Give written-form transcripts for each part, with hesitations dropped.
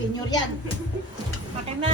Senior yan. Akin na.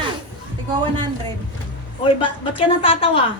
Tigwa 100. Oy, ba't ka natatawa?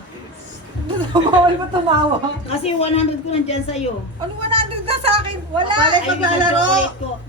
Bawal mo tumawa. Kasi 100 ko nandyan sa'yo. Ano 100 na sa akin? Wala. Ay, maglalaro.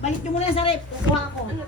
Balik nyo muna yan sa rep. Kukuha ko. Ito.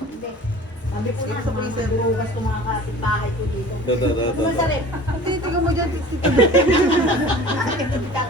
Hindi. Sabi ko na sa mga bukas ko mga kapitbahay ko dito. Ito. Kuha sa rep. Hindi, tiga mo dyan.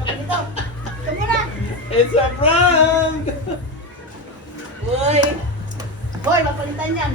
Ito. Ito muna. It's a prank! Hoy. Hoy, mapalitan yan.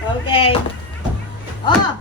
Okay. Oh.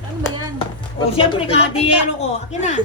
Ano ba yan? O, siyempre, kahadiyero ko. Akin na.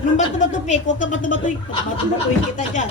Nung bato-bato-pik, huwag ka bato-batoy. Bato-batoy kita dyan.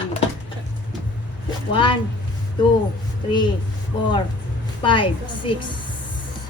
1, 2, 3, 4, 5, 6,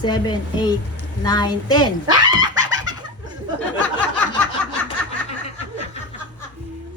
7, 8, 9, 10.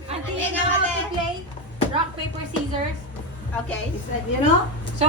Auntie, you know how to play? Rock, paper, scissors. Okay. You know? So,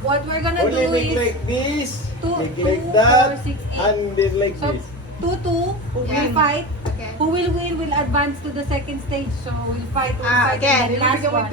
what we're gonna Only do make is like this, two, make two, like that, 4, 6, 8. and then like So, this. 2-2, we fight. Okay. Who will win will advance to the second stage. So, we'll fight okay. in the last one.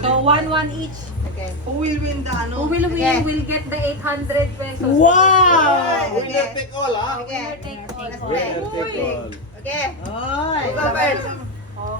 So, 1-1 each. Okay. Who will win the ano? Who will win Okay. will get the 800 pesos. Wow! Winner take all, ha? Okay. Winner take all. Let's play. Winner take all. Okay. Oy. Go first.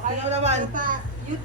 Ano naman?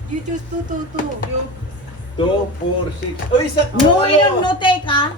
You choose 2-2-2. 2, 4, 6. Uy, isa No, yun, no take, ha?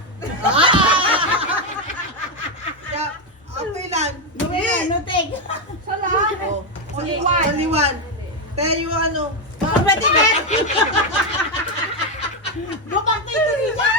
Okay lang. No, yun, no take. So, lahat? Oh. Only one. Only one. Tayo yung ano. Baka matigas. Go back to Indonesia.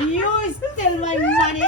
You steal my money.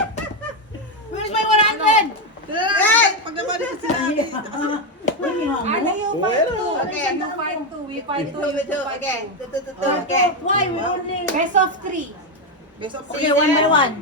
Where's my 100? Hey! Pag naman sinabi. Ano yung fight Bueno. 2? Okay. You fight 2. We fight 2. Okay. Okay. Why? We only... Best of 3. Best of Sige, one by one.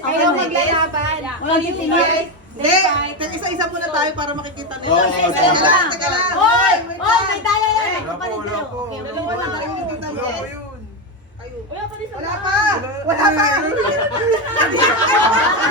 Ayaw maglalaban. Walang titingin. Hindi. Isa-isa muna tayo para makikita nila. Oo, Isa-isa tama. lang. Teka lang. Hoy! Wait Hoy, lang. may tala yan. Wala po, Kapalit wala kayo. po. Okay, Dalawa wala lang pa. tayo makikita nila. Ayun. Wala pa din sa Wala pa! Wala pa! Hindi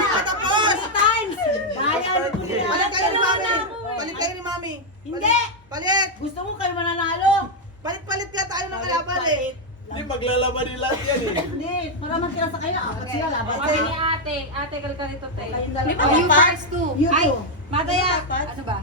pa tapos! Three times. Kaya ano ko nila. Palit kayo ni Dalawa Mami! na ako eh. Palit kayo ni Mami! Hindi. Palit! Gusto mo kayo mananalo. Palit nga tayo ng kalaban eh! Hindi, maglalaban din lahat yan eh. Hindi, para magkira sa kayo. Apat sila laban. Kami ni ate. Ate, kalkalito tayo. Kayong dalawa. Oh, you first too. You Ay, two. Madaya. Ano ba?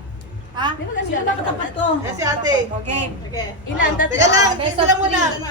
Ha? Sino ba katapat ko? Eh si ate! Okay. Okay. Ilan? Tatlo? Teka lang! Best Sila of muna! three.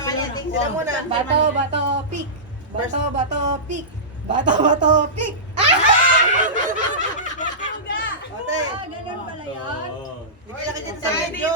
Sila muna! Bato, bato, pick. Bato, bato, pick. Bato, bato, pick. Ate! Ganun pala yan. Oo. Hindi nakikita sa video!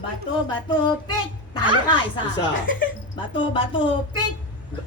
Bato, bato, pick. Talo ka, isa. Isa. Bato, bato, pick.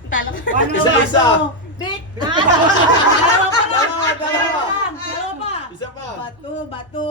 Talo ka. Isa, isa. Pick. Dalawa pa lang. Dalawa. Dalawa pa. Isa pa. Bato, bato.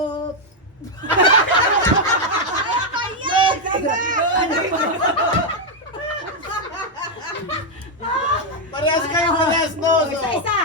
Parehas kayo, parehas no. Isa, isa.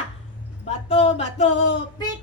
Bato, bato, pick.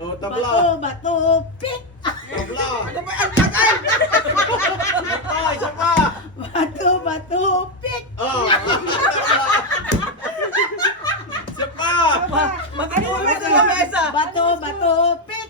Oh, Bato, tabla. bato, pick. Tabla. Ano ba? Ang tagal! Isa pa. Bato, bato, pick. Oh. Isa pa. Mag-iulog sa lamesa! Bato, bato, pick.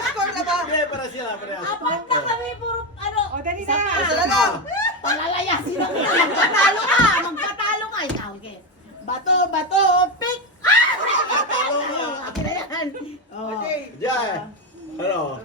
Score na ba? Hindi, para sila, parehas. Apat na kami, puro ano. O, dali Isa na. pa. Isa lang! Palalayasin ako. Magpatalo ka. Magpatalo ka. Ikaw, okay. Bato, bato, pick. Talo nga. Akin na yan. Oh. Okay. Diyan. Ano? Oh.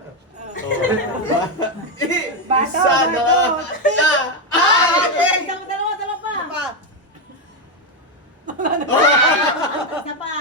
Bato, Isa na. bato. Isa. Okay. Dalawa pa. Pa! Isa pa.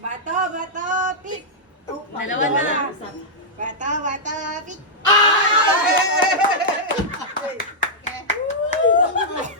Bato, bato, pick. Dalawa na. Bato, bato, pick.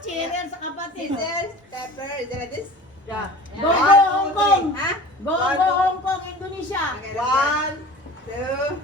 Cheers sa kapatid. Scissors, pepper, is it like this? Yeah. Go, go, Hong Kong. Ha? Go, go, Hong Kong, Indonesia. 1, 2,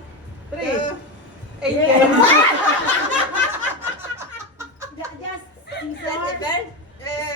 3. Yes. Just Pepper.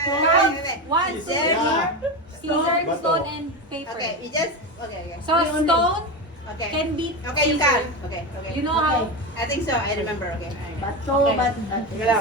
Count. One, Yeah. scissor, Bato. stone, and paper. Okay, you just, okay. So, stone Okay. can beat Okay, you scissor. can. Okay. You know how? I think so, I remember, okay. bato, bato.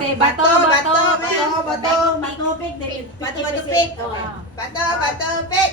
Say bato, bato, pick. Bato, bato, pick. Then Bato, bato, pick. Okay. Bato, bato, pick.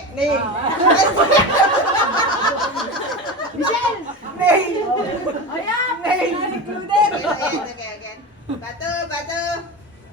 Michelle! May. Ayan! Not included. Okay, okay. Bato, bato.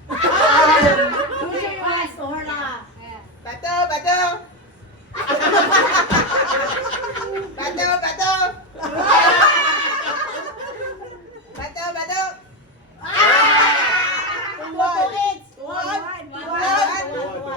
Use your eyes to her na. Bato, bato. Bato, bato. Bato, bato.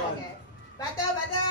Okay. Bato, bato.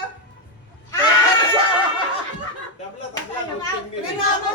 Tabla, tabla. Good thing. Wala ako.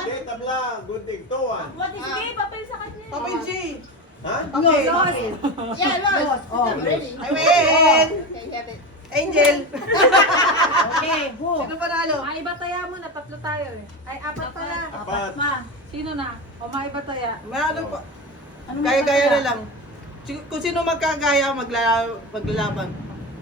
Hindi, tabla. Good thing. Tuwan. Papel G. Ha? Okay. Yeah, lost. Oh. I'm ready. I win. Okay, you have it. Angel. Okay, who? Sino panalo? Maibataya mo na, tatlo tayo eh. Ay, apat pala. Apat. Sino na? O maibataya. Manalo pa. Anong Gaya-gaya masaya? na lang. Kung sino magkagaya, maglalaban.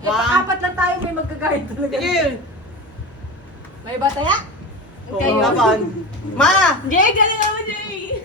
Eh, apat lang tayo, may magkagaya talaga. Sige. Maibataya? Kayo. Laban. Ma! Jay, galing naman, Jay!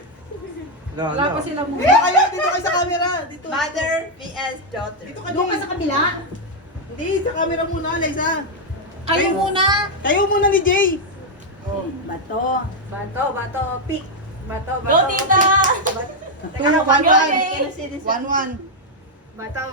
Wala pa sila muna. Dito kayo sa camera. Dito. Mother vs daughter. Dito Doon ka kayo. sa kabila? Hindi, sa camera muna, Liza. Kayo muna! Kayo muna ni Jay. Oh, bato. Bato, pick. Bato. Go, tita! Teka lang, 1-1. Can you see this? 1-1. Bato,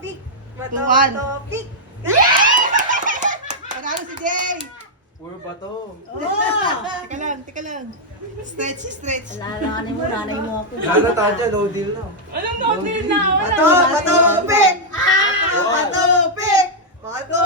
pick. Bato, 2-1. pick. Panalo si Jay. Puro ba to? Oh! Teka lang. Stretch. Nanay mo ako. Lalo tayo dyan. No deal na. Bato, pick! Bato,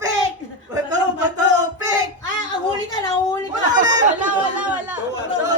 pick! Bato, pick! Ah, huli ka. Nahuli ka. Wala.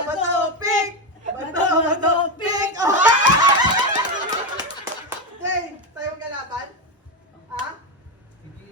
Bato, pick! Bato, pick! Jay, tayo magkalaban? Ha?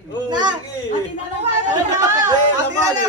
Oh, Na. sige. Ate na lang, ate! Wala.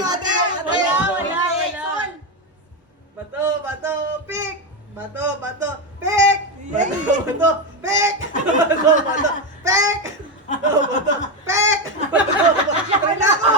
Bato, pick! Bato, pick! Bato, pick! Bato, pick! Pick! Wala ko!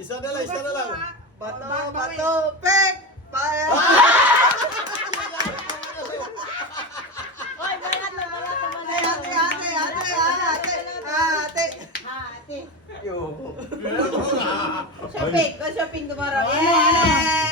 Isa na lang. Bato, pick! Ate! Shopping. Go shopping tomorrow. Yeah.